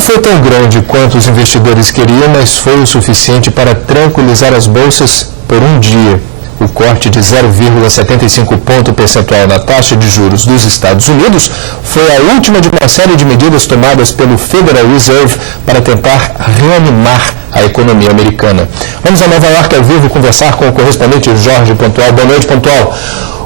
Não foi tão grande quanto os investidores queriam, mas foi o suficiente para tranquilizar as bolsas por um dia. O corte de 0,75 ponto percentual na taxa de juros dos Estados Unidos foi a última de uma série de medidas tomadas pelo Federal Reserve para tentar reanimar a economia americana. Vamos a Nova York ao vivo conversar com o correspondente Jorge Pontual. Boa noite, Pontual.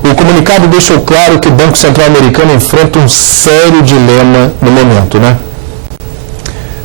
O comunicado deixou claro que o Banco Central americano enfrenta um sério dilema no momento, né?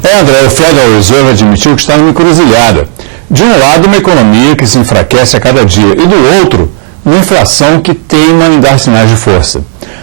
André, o Federal Reserve admitiu que está numa encruzilhada. De um lado, uma economia que se enfraquece a cada dia, e do outro, uma inflação que teima em dar sinais de força.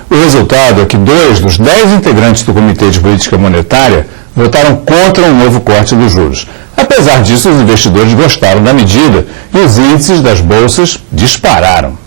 O resultado é que 2 dos 10 integrantes do Comitê de Política Monetária votaram contra um novo corte dos juros. Apesar disso, os investidores gostaram da medida e os índices das bolsas dispararam.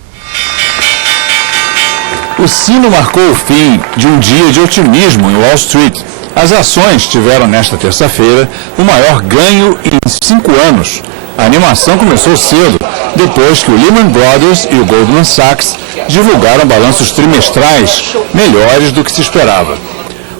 O sino marcou o fim de um dia de otimismo em Wall Street. As ações tiveram nesta terça-feira o maior ganho em 5 anos. A animação começou cedo, depois que o Lehman Brothers e o Goldman Sachs divulgaram balanços trimestrais melhores do que se esperava.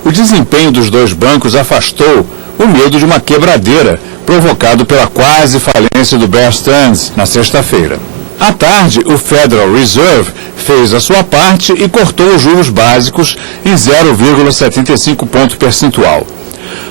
O desempenho dos dois bancos afastou o medo de uma quebradeira, provocado pela quase falência do Bear Stearns na sexta-feira. À tarde, o Federal Reserve fez a sua parte e cortou os juros básicos em 0,75 ponto percentual.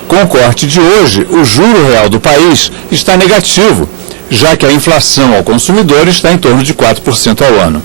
Com o corte de hoje, o juro real do país está negativo, já que a inflação ao consumidor está em torno de 4% ao ano.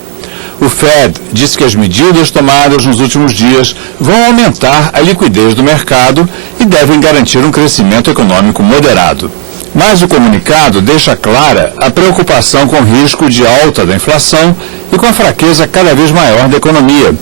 O Fed disse que as medidas tomadas nos últimos dias vão aumentar a liquidez do mercado e devem garantir um crescimento econômico moderado. Mas o comunicado deixa clara a preocupação com o risco de alta da inflação e com a fraqueza cada vez maior da economia.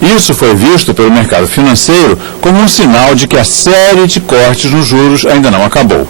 Isso foi visto pelo mercado financeiro como um sinal de que a série de cortes nos juros ainda não acabou.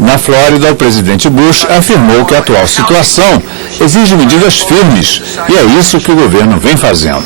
Na Flórida, o presidente Bush afirmou que a atual situação exige medidas firmes, e é isso que o governo vem fazendo.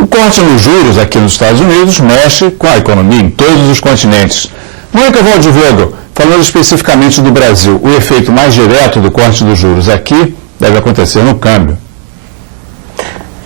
O corte nos juros aqui nos Estados Unidos mexe com a economia em todos os continentes. Mônica Waldvogel, falando especificamente do Brasil, o efeito mais direto do corte dos juros aqui deve acontecer no câmbio.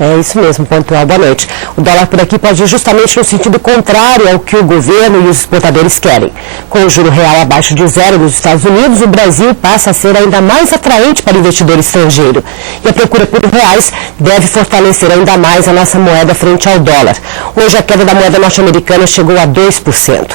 É isso mesmo, Pontual. Boa noite. O dólar por aqui pode ir justamente no sentido contrário ao que o governo e os exportadores querem. Com o juro real abaixo de 0 nos Estados Unidos, o Brasil passa a ser ainda mais atraente para o investidor estrangeiro. E a procura por reais deve fortalecer ainda mais a nossa moeda frente ao dólar. Hoje a queda da moeda norte-americana chegou a 2%.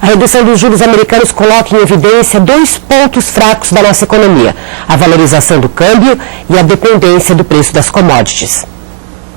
A redução dos juros americanos coloca em evidência 2 pontos fracos da nossa economia: a valorização do câmbio e a dependência do preço das commodities.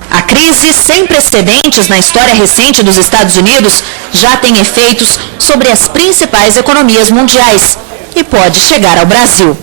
A crise sem precedentes na história recente dos Estados Unidos já tem efeitos sobre as principais economias mundiais e pode chegar ao Brasil.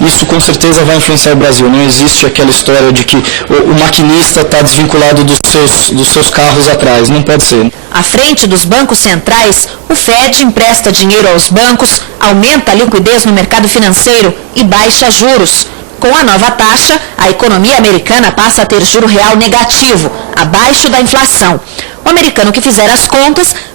Isso com certeza vai influenciar o Brasil. Não existe aquela história de que o maquinista está desvinculado dos seus carros atrás. Não pode ser. À frente dos bancos centrais, o Fed empresta dinheiro aos bancos, aumenta a liquidez no mercado financeiro e baixa juros. Com a nova taxa, a economia americana passa a ter juro real negativo, abaixo da inflação. O americano que fizer as contas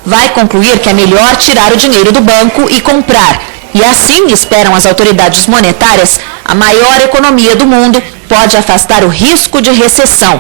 vai concluir que é melhor tirar o dinheiro do banco e comprar. E assim, esperam as autoridades monetárias, a maior economia do mundo pode afastar o risco de recessão.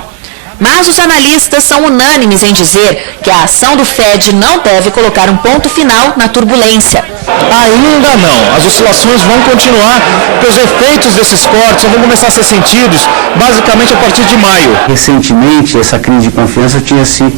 Mas os analistas são unânimes em dizer que a ação do Fed não deve colocar um ponto final na turbulência. Ainda não. As oscilações vão continuar, porque os efeitos desses cortes vão começar a ser sentidos basicamente a partir de maio. Recentemente, essa crise de confiança tinha se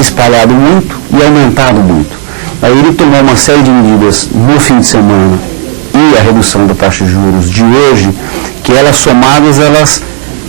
espalhado muito e aumentado muito. Aí ele tomou uma série de medidas no fim de semana e a redução da taxa de juros de hoje, que elas somadas, elas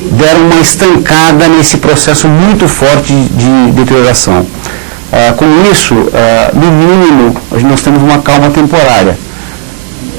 deram uma estancada nesse processo muito forte de deterioração. Com isso, no mínimo, nós temos uma calma temporária.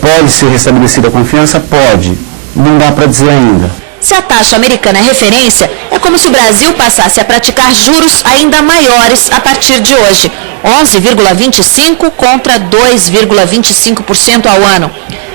Pode ser restabelecida a confiança? Pode. Não dá para dizer ainda. Se a taxa americana é referência, é como se o Brasil passasse a praticar juros ainda maiores a partir de hoje, 11,25% contra 2,25% ao ano.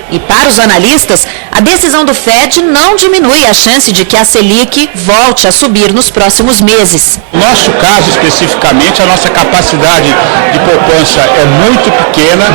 E para os analistas, a decisão do Fed não diminui a chance de que a Selic volte a subir nos próximos meses. No nosso caso, especificamente, a nossa capacidade de poupança é muito pequena,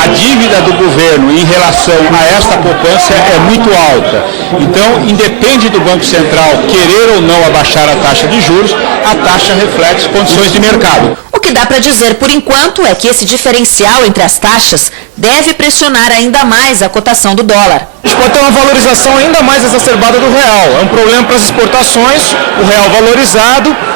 a dívida do governo em relação a esta poupança é muito alta. Então, independe do Banco Central querer ou não abaixar a taxa de juros, a taxa reflete condições de mercado. O que dá para dizer por enquanto é que esse diferencial entre as taxas deve pressionar ainda mais a cotação do dólar. A gente pode ter uma valorização ainda mais exacerbada do real. É um problema para as exportações, o real valorizado,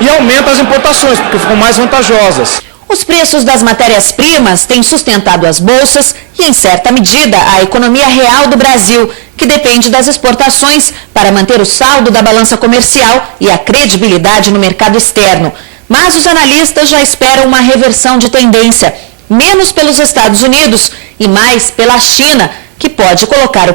e aumenta as importações, porque ficam mais vantajosas. Os preços das matérias-primas têm sustentado as bolsas e, em certa medida, a economia real do Brasil, que depende das exportações para manter o saldo da balança comercial e a credibilidade no mercado externo. Mas os analistas já esperam uma reversão de tendência, menos pelos Estados Unidos e mais pela China, que pode colocar o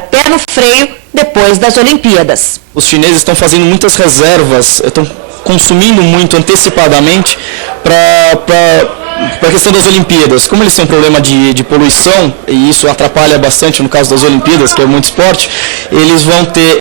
pé no freio depois das Olimpíadas. Os chineses estão fazendo muitas reservas, estão consumindo muito antecipadamente para a questão das Olimpíadas. Como eles têm um problema de poluição, e isso atrapalha bastante no caso das Olimpíadas, que é muito esporte, eles vão ter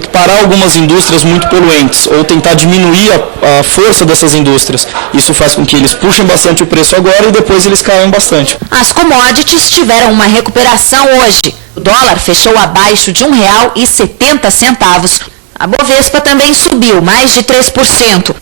que parar algumas indústrias muito poluentes, ou tentar diminuir a força dessas indústrias. Isso faz com que eles puxem bastante o preço agora e depois eles caiam bastante. As commodities tiveram uma recuperação hoje. O dólar fechou abaixo de R$ 1,70. A Bovespa também subiu mais de 3%.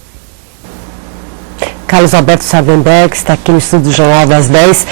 Carlos Alberto Savenberg está aqui no estúdio do Jornal das 10.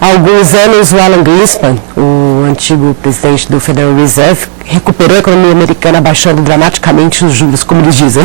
Há alguns anos, o Alan Greenspan, o antigo presidente do Federal Reserve, recuperou a economia americana baixando dramaticamente os juros, como eles dizem.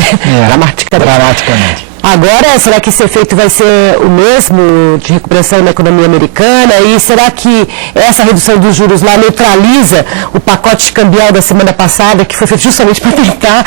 Dramaticamente. Agora, será que esse efeito vai ser o mesmo de recuperação na economia americana? E será que essa redução dos juros lá neutraliza o pacote cambial da semana passada, que foi feito justamente para tentar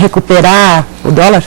recuperar o dólar?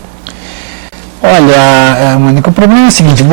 Olha, Mônica, o problema é o seguinte,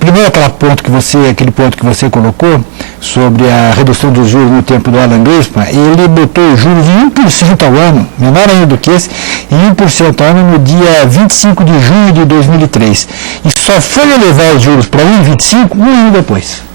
primeiro aquele ponto que você colocou sobre a redução dos juros no tempo do Alan Greenspan, ele botou os juros em 1% ao ano, menor ainda do que esse, em 1% ao ano no dia 25 de junho de 2003. E só foi elevar os juros para 1,25 um ano depois.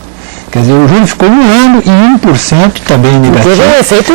Quer dizer, o juro ficou um ano e 1% também negativo. Teve um efeito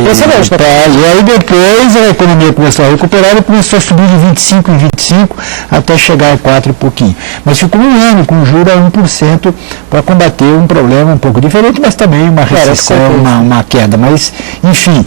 impressionante. E aí depois a economia começou a recuperar e começou a subir de 25 em 25 até chegar a 4 e pouquinho. Mas ficou um ano com juro a 1% para combater um problema um pouco diferente, mas também uma recessão, uma queda. Mas, enfim,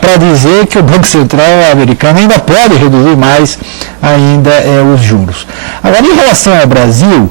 para dizer que o Banco Central americano ainda pode reduzir mais ainda os juros. Agora, em relação ao Brasil,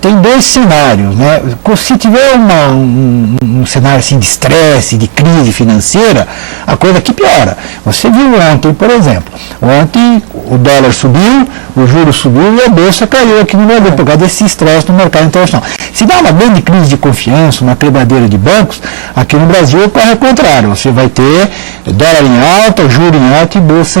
tem dois cenários, né? Se tiver um cenário assim de estresse, de crise financeira, a coisa aqui piora. Você viu ontem, por exemplo, o dólar subiu, o juro subiu e a bolsa caiu aqui no Brasil por causa desse estresse no mercado internacional. Se dá uma grande crise de confiança, uma quebradeira de bancos, aqui no Brasil ocorre ao contrário. Você vai ter dólar em alta, juro em alta e bolsa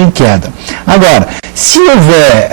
em queda. Agora, se houver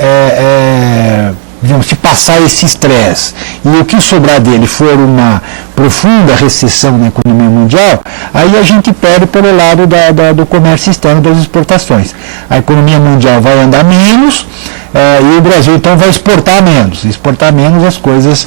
se passar esse estresse e o que sobrar dele for uma profunda recessão na economia mundial, aí a gente perde pelo lado do comércio externo, das exportações. A economia mundial vai andar menos e o Brasil então vai exportar menos as coisas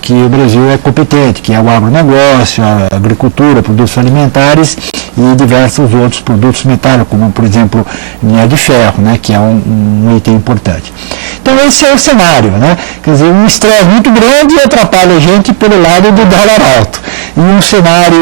que o Brasil é competente, que é o agronegócio, a agricultura, produtos alimentares e diversos outros produtos metálicos, como por exemplo minério de ferro, né, que é um item importante. Então esse é o cenário, né? Quer dizer, um estresse muito grande atrapalha a gente pelo lado do dólar alto. E um cenário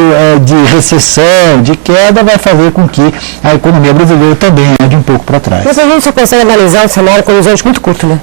de recessão, de queda, vai fazer com que a economia brasileira também ande um pouco para trás. Mas a gente só consegue analisar o cenário com um horizonte muito curto, né?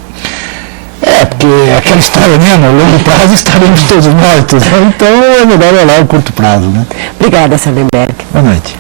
Porque aquela história mesmo, a longo prazo estaremos todos mortos. Então é melhor olhar o curto prazo, né? Obrigada, Savenberg. Boa noite.